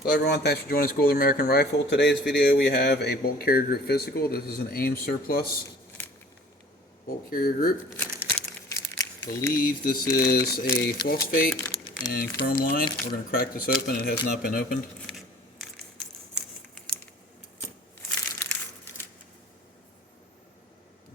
Hello everyone, thanks for joining School of the American Rifle. Today's video we have a bolt carrier group physical. This is an AIM Surplus bolt carrier group. I believe this is a phosphate and chrome line. We're going to crack this open. It has not been opened. It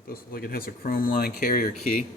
does look like it has a chrome line carrier key.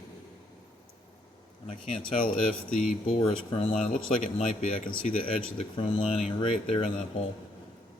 And I can't tell if the bore is chrome line. It looks like it might be. I can see the edge of the chrome lining right there in that hole.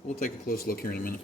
We'll take a close look here in a minute.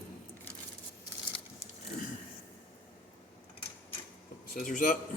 Put the scissors up.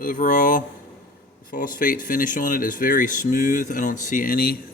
Overall, the phosphate finish on it is very smooth. I don't see any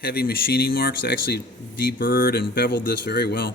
heavy machining marks. I actually deburred and beveled this very well.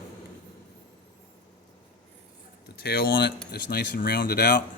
The tail on it is nice and rounded out.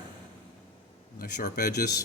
No sharp edges.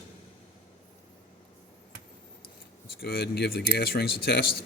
Let's go ahead and give the gas rings a test.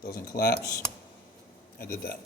Doesn't collapse. I did that.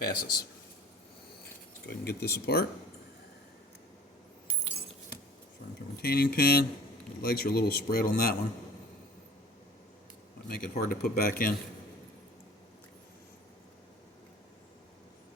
Passes. Let's go ahead and get this apart. Front retaining pin. The legs are a little spread on that one. Might make it hard to put back in.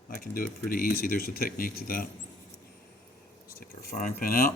I can do it pretty easy. There's a technique to that. Let's take our firing pin out.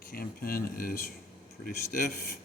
Cam pin is pretty stiff.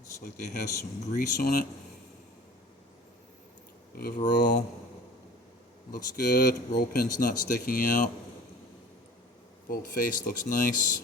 Looks like it has some grease on it. Overall, looks good. Roll pin's not sticking out. Bolt face looks nice.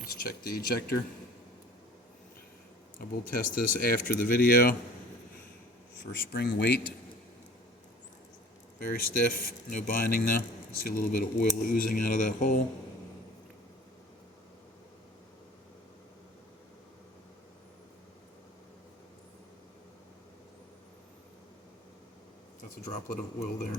Let's check the ejector. I will test this after the video for spring weight. Very stiff, no binding though. See a little bit of oil oozing out of that hole. That's a droplet of oil there.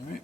Alright,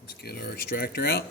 let's get our extractor out.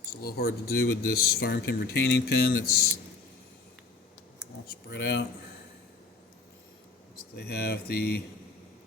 It's a little hard to do with this firing pin retaining pin. It's all spread out. So they have the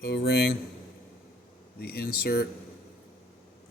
O-ring, the insert,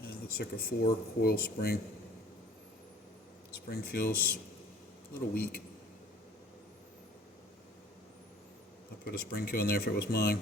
and it looks like a 4-coil spring. Spring feels a little weak. I'd put a spring coil in there if it was mine.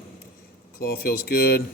Claw feels good.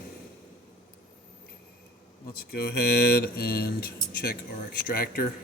Let's go ahead and check our extractor.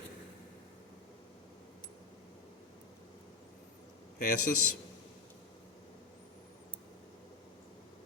Passes.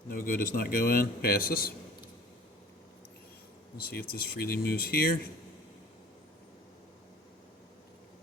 No go does not go in. Passes. Let's see if this freely moves here.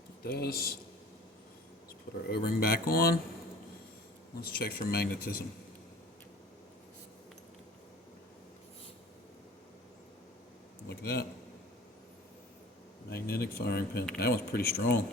It does. Let's put our O-ring back on. Let's check for magnetism. Look at that. Magnetic firing pin. That one's pretty strong.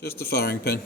Just a firing pin.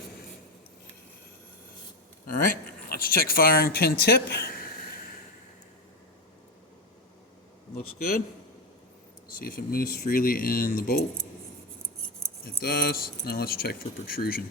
Alright, let's check firing pin tip. Looks good. See if it moves freely in the bolt. It does. Now let's check for protrusion.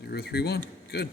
Zero 3-1. Good.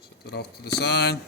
Set that off to the side.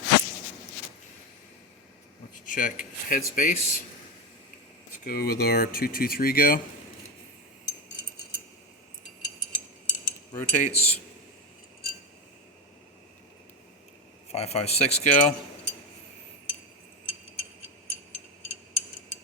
Let's check headspace. Let's go with our 223 go. Rotates. 556 go.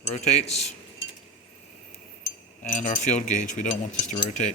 Rotates. And our field gauge. We don't want this to rotate,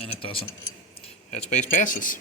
and it doesn't. Headspace passes.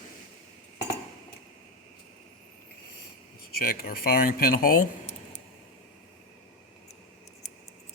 Let's check our firing pin hole.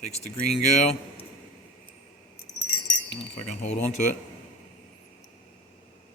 Takes the green go. I don't know if I can hold on to it.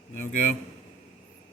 No go.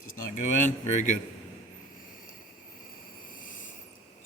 Does not go in. Very good.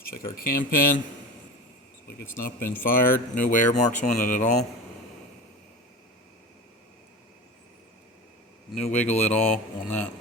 Check our cam pin. Looks like it's not been fired. No wear marks on it at all. No wiggle at all on that.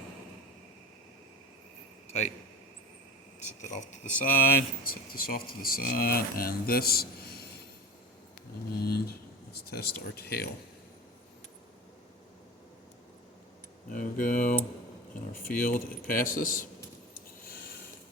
Tight. Set that off to the side. Set this off to the side, and this. And let's test our tail. No go. In our field, it passes.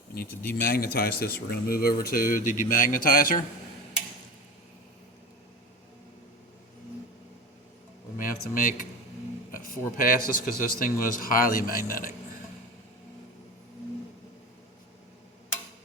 We need to demagnetize this. We're going to move over to the demagnetizer. We may have to make 4 passes because this thing was highly magnetic.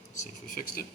Let's see if we fixed it.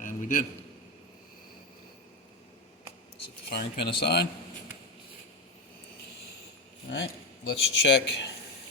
And we did. Set the firing pin aside. Alright, let's check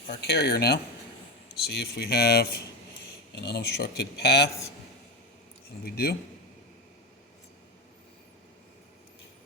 our carrier now. See if we have an unobstructed path. And we do.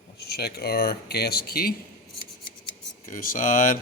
Let's check our gas key. Go side.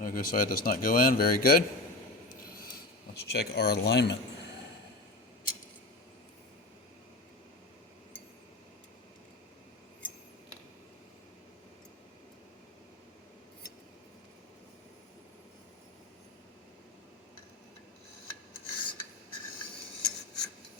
No, go side does not go in. Very good. Let's check our alignment.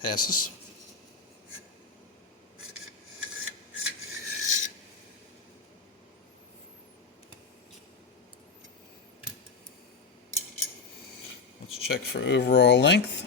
Passes. Let's check for overall length.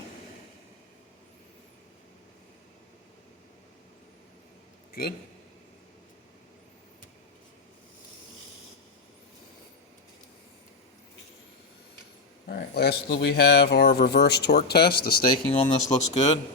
Good. All right, lastly we have our reverse torque test. The staking on this looks good.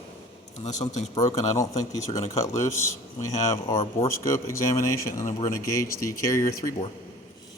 Unless something's broken, I don't think these are going to cut loose. We have our Borescope examination, and then we're going to gauge the carrier 3-bore.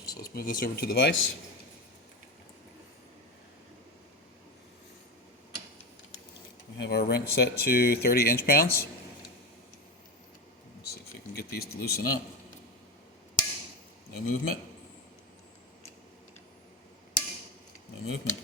So let's move this over to the vise. We have our wrench set to 30 inch-pounds. Let's see if we can get these to loosen up. No movement. No movement.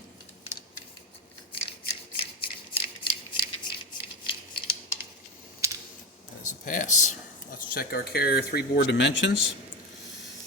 That's a pass. Let's check our carrier 3-bore dimensions,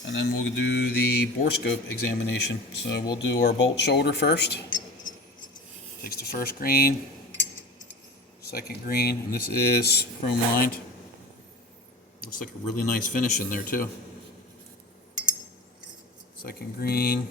and then we'll do the Borescope examination. So we'll do our bolt shoulder first. Takes the first green, second green, and this is chrome lined. Looks like a really nice finish in there too. Second green,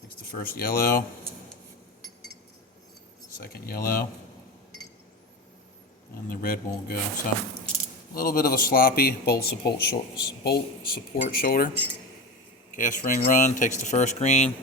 takes the first yellow, second yellow, and the red won't go. So a little bit of a sloppy bolt support shoulder. Gas ring run, takes the first green,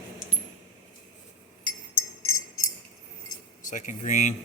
second green,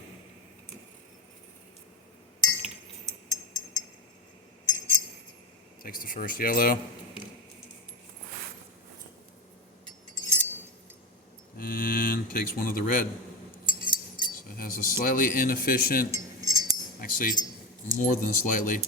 takes the first yellow, and takes one of the red. So it has a slightly inefficient, actually more than slightly,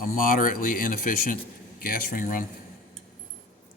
a moderately inefficient gas ring run.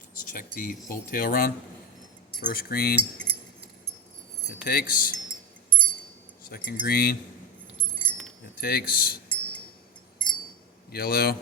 Let's check the bolt tail run. First green, it takes. Second green, it takes. Yellow,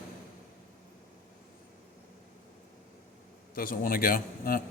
doesn't want to go. No.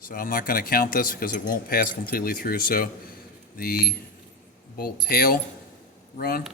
So I'm not going to count this because it won't pass completely through. So the bolt tail run,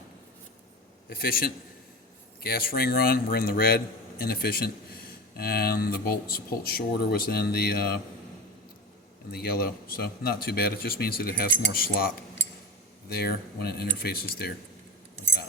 efficient. Gas ring run, we're in the red, inefficient. And the bolt support shoulder was in the yellow. So not too bad. It just means that it has more slop there when it interfaces there, like that.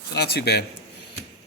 So not too bad.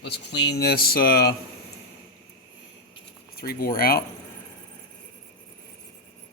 Let's clean this 3-bore out.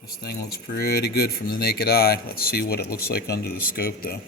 This thing looks pretty good from the naked eye. Let's see what it looks like under the scope though.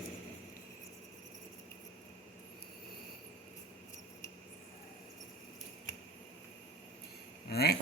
Alright,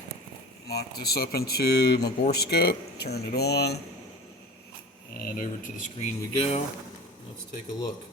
lock this up into my Borescope, turn it on, and over to the screen we go. Let's take a look.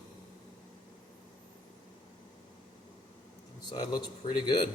Inside looks pretty good.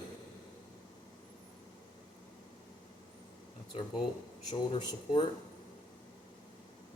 That's our bolt shoulder support.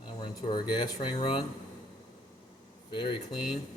Now we're into our gas ring run. Very clean.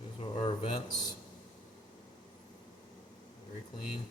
These are our vents. Very clean.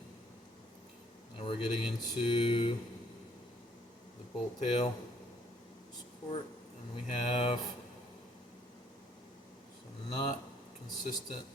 Now we're getting into the bolt tail support, and we have some not consistent.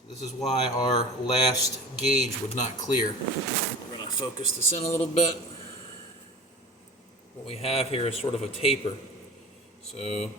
So this is why our last gauge would not clear. We're going to focus this in a little bit. What we have here is sort of a taper. So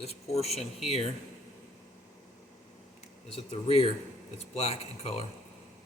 this portion here is at the rear. It's black in color.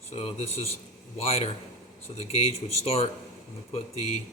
So this is wider. So the gauge would start when we put the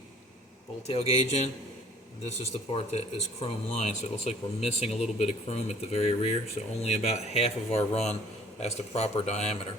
bolt tail gauge in. And this is the part that is chrome lined. So it looks like we're missing a little bit of chrome at the very rear. So only about half of our run has the proper diameter.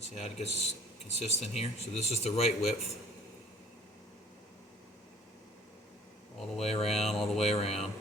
See how it gets consistent here? So this is the right width. All the way around, all the way around.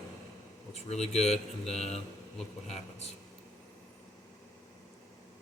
Looks really good, and then look what happens.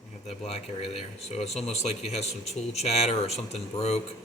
You have that black area there. So it's almost like you had some tool chatter or something broke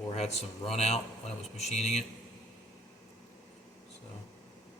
or had some run out when it was machining it. So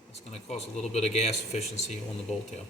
that's going to cause a little bit of gas efficiency on the bolt tail.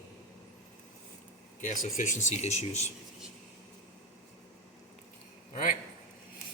Gas efficiency issues. Alright,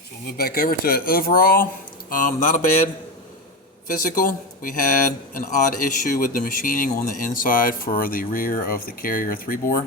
so we'll move back over to overall. Not a bad physical. We had an odd issue with the machining on the inside for the rear of the carrier 3-bore.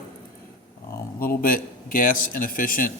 A little bit gas inefficient.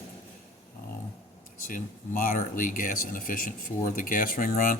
See, moderately gas inefficient for the gas ring run.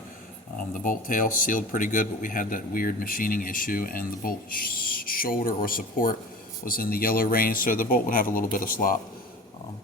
The bolt tail sealed pretty good, but we had that weird machining issue, and the bolt shoulder or support was in the yellow range, so the bolt would have a little bit of slop.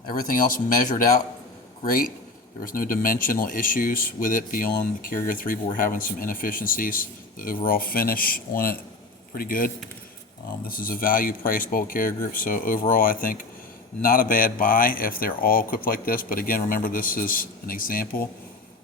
Everything else measured out great. There was no dimensional issues with it beyond the carrier 3-bore having some inefficiencies. The overall finish on it, pretty good. This is a value price bolt carrier group, so overall I think not a bad buy if they're all equipped like this. But again, remember, this is an example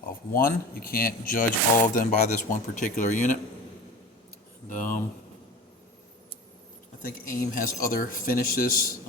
of one. You can't judge all of them by this one particular unit. And, I think AIM has other finishes.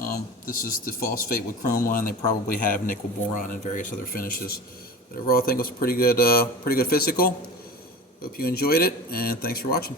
This is the phosphate with chrome line. They probably have nickel boron and various other finishes. But overall, I think it was pretty good physical. Hope you enjoyed it, and thanks for watching.